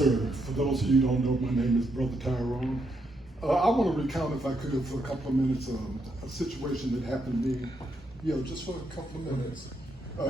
For those of you who don't know, my name is Brother Tyrone. I want to recount, if I could, for a couple of minutes, a situation that happened to me, just for a couple of minutes.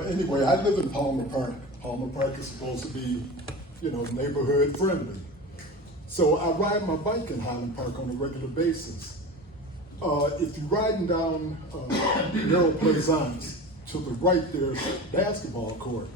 Anyway, I live in Palmer Park. Palmer Park is supposed to be, neighborhood friendly. So I ride my bike in Highland Park on a regular basis. If you're riding down Narrow Plaisance, to the right there's a basketball court.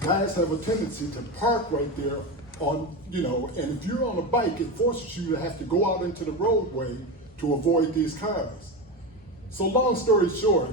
Guys have a tendency to park right there and if you're on a bike, it forces you to have to go out into the roadway to avoid these cars. So long story short,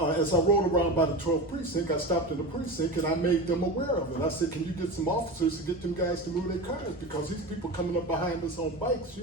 as I rode around by the 12th precinct, I stopped in the precinct and I made them aware of it. I said, can you get some officers to get them guys to move their cars? Because these people coming up behind us on bikes,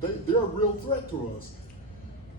they're a real threat to us.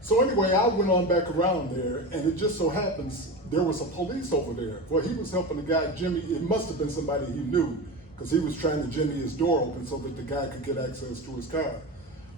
So anyway, I went on back around there, and it just so happens there was a police over there. Well, he was helping the guy, Jimmy. It must have been somebody he knew, because he was trying to jimmy his door open so that the guy could get access to his car.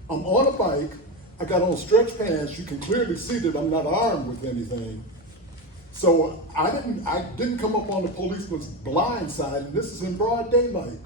I'm on a bike. I got on stretch pants. You can clearly see that I'm not armed with anything. So I didn't come up on the policeman's blind side, and this is in broad daylight.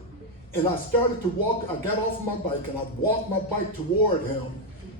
And I started to walk. I got off of my bike, and I walked my bike toward him.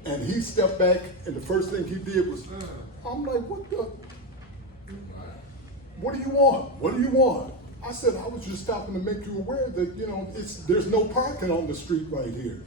And he stepped back, and the first thing he did was, I'm like, what do you want? What do you want? I said, I was just stopping to make you aware that, there's no parking on the street right here.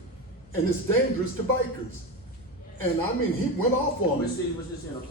And it's dangerous to bikers. And I mean, he went off on me. Which city was this in?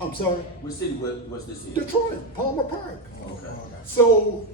I'm sorry? Which city was this in? Detroit, Palmer Park. Okay. So,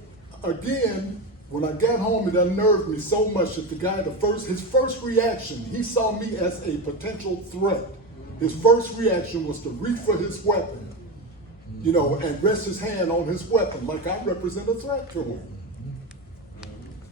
again, when I got home, it unnerved me so much that the guy, his first reaction, he saw me as a potential threat. His first reaction was to reach for his weapon, and rest his hand on his weapon like I represent a threat to him.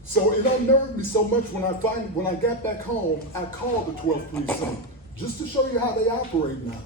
So it unnerved me so much when I got back home, I called the 12th precinct just to show you how they operate now.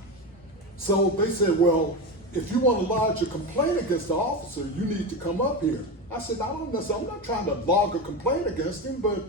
So they said, well, if you want to lodge a complaint against the officer, you need to come up here. I said, I'm not trying to log a complaint against him, but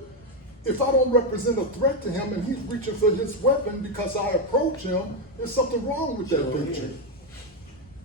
if I don't represent a threat to him and he's reaching for his weapon because I approach him, there's something wrong with that picture.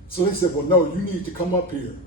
So they said, well, no, you need to come up here.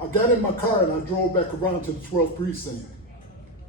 I got in my car and I drove back around to the 12th precinct.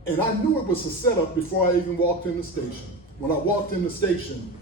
And I knew it was a setup before I even walked in the station. When I walked in the station,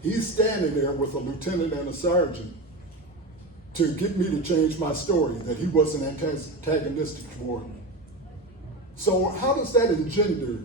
he's standing there with a lieutenant and a sergeant to get me to change my story, that he wasn't antagonistic toward me. So how does that engender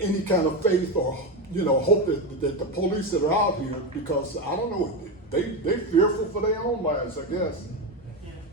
any kind of faith or hope that the police that are out here, because I don't know, they're fearful for their own lives, I guess.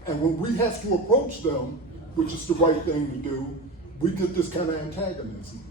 And when we have to approach them, which is the right thing to do, we get this kind of antagonism.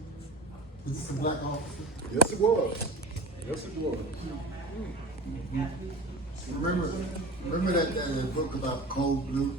Was this a black officer? Yes, it was. Yes, it was. Remember that book about Cold Blue?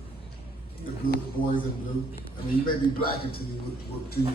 The boys in blue? I mean, you may be black until you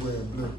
wear blue.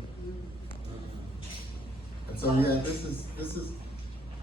And so,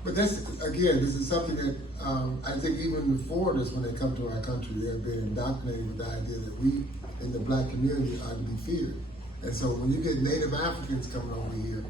this is something that I think even the foreigners, when they come to our country, they have been indoctrinated with the idea that we in the black community are to be feared. And so when you get Native Africans coming over here,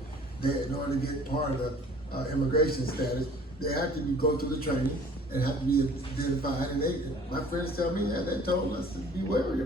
in order to get part of the immigration status, they have to go through the training and have to be identified. And my friends tell me, they told us to be wary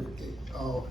of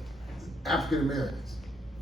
African Americans,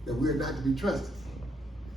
that we're not to be trusted.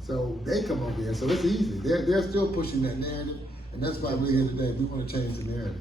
So they come over here, so it's easy. They're still pushing that narrative, and that's why we're here today. We want to change the narrative.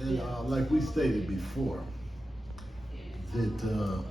And like we stated before, that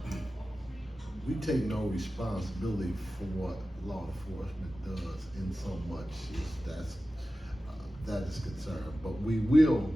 we take no responsibility for what law enforcement does in so much as that is concerned. But we will,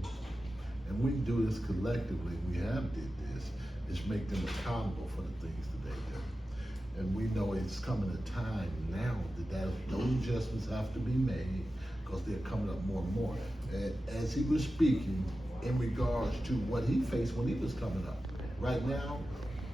and we do this collectively, we have did this, is make them accountable for the things that they do. And we know it's coming a time now that those adjustments have to be made, because they're coming up more and more. And as he was speaking in regards to what he faced when he was coming up, right now,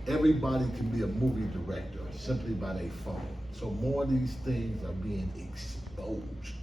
everybody can be a movie director simply by their phone. So more of these things are being exposed.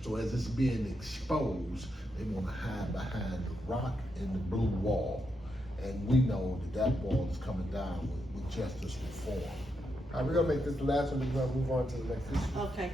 So as it's being exposed, they want to hide behind the rock and the blue wall. And we know that wall is coming down with justice reform. All right, we're gonna make this the last one. We're gonna move on to the next issue. Okay,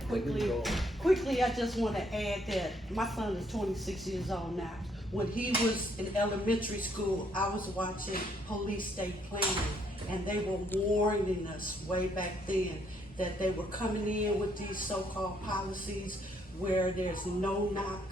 quickly, I just want to add that my son is 26 years old now. when he was in elementary school, I was watching Police State Planning, and they were warning us way back then that they were coming in with these so-called policies where there's no knock,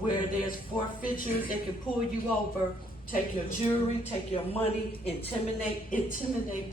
where there's forfeitures, they can pull you over, take your jewelry, take your money, intimidate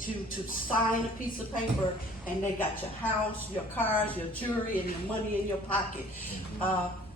you to sign a piece of paper, and they got your house, your cars, your jewelry, and your money in your pocket.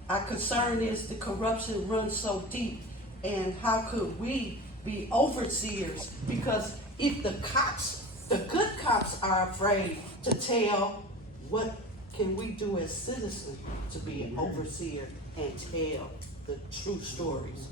Our concern is the corruption runs so deep, and how could we be overseers? Because if the cops, the good cops, are afraid to tell, what can we do as citizens to be an overseer and tell the true stories?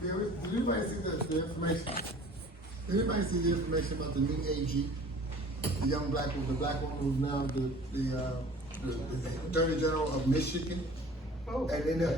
Did anybody see the information? Did anybody see the information about the new AG? The young black woman, the black woman who's now the Attorney General of Michigan? Oh. And then her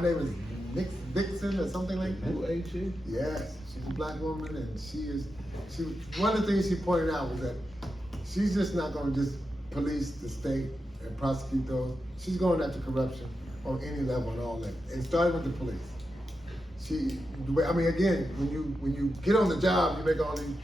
name is Dixon or something like that. New AG? Yes, she's a black woman, and one of the things she pointed out was that she's just not gonna just police the state and prosecute those. She's going after corruption on any level and all that, and starting with the police. Again, when you get on the job, you make all these,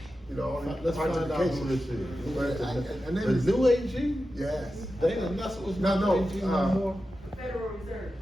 Let's find out who this is. The new AG? Yes. Dana Nessa was No, not AG no more? Federal Reserve.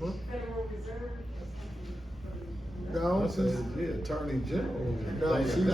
Huh? Federal Reserve or something. No, I said, yeah, Attorney General. no, she's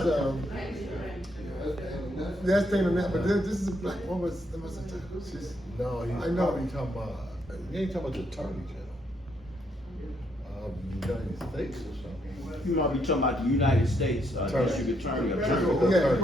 that's Dana Nessa, but this is a black woman. She's No, I know. Probably talking about, you ain't talking about the Attorney General of the United States or something. You know, we talking about the United States District Attorney of General. Yeah.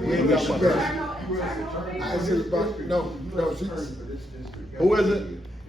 We ain't got much. Yes. I said about no, she's. Who is it?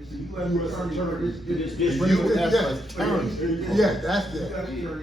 This The district. U.S. Yes. Attorney. Yeah, that's it.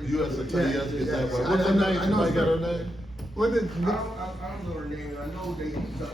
U.S. Attorney, Yeah, yes, is yeah. that right? I What's her know- name? I know Somebody got her it's- name? What did I don't know her name, I know the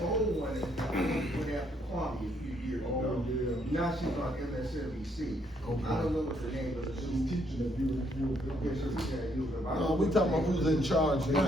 old one is, went after Kwame a few years ago. Oh, yeah. Now she's on MSNBC. I don't know what the name of the She's new. teaching at UNL. Yes, she's teaching at UNL. I don't No, know we what talking the about name who's is. in charge here.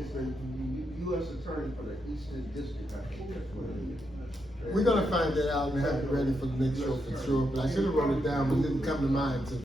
It's the U.S. Attorney for the Eastern District, I think that's what it is. We're gonna find that out and have it ready for the next show for sure, but I should have wrote it down, but it didn't come to mind until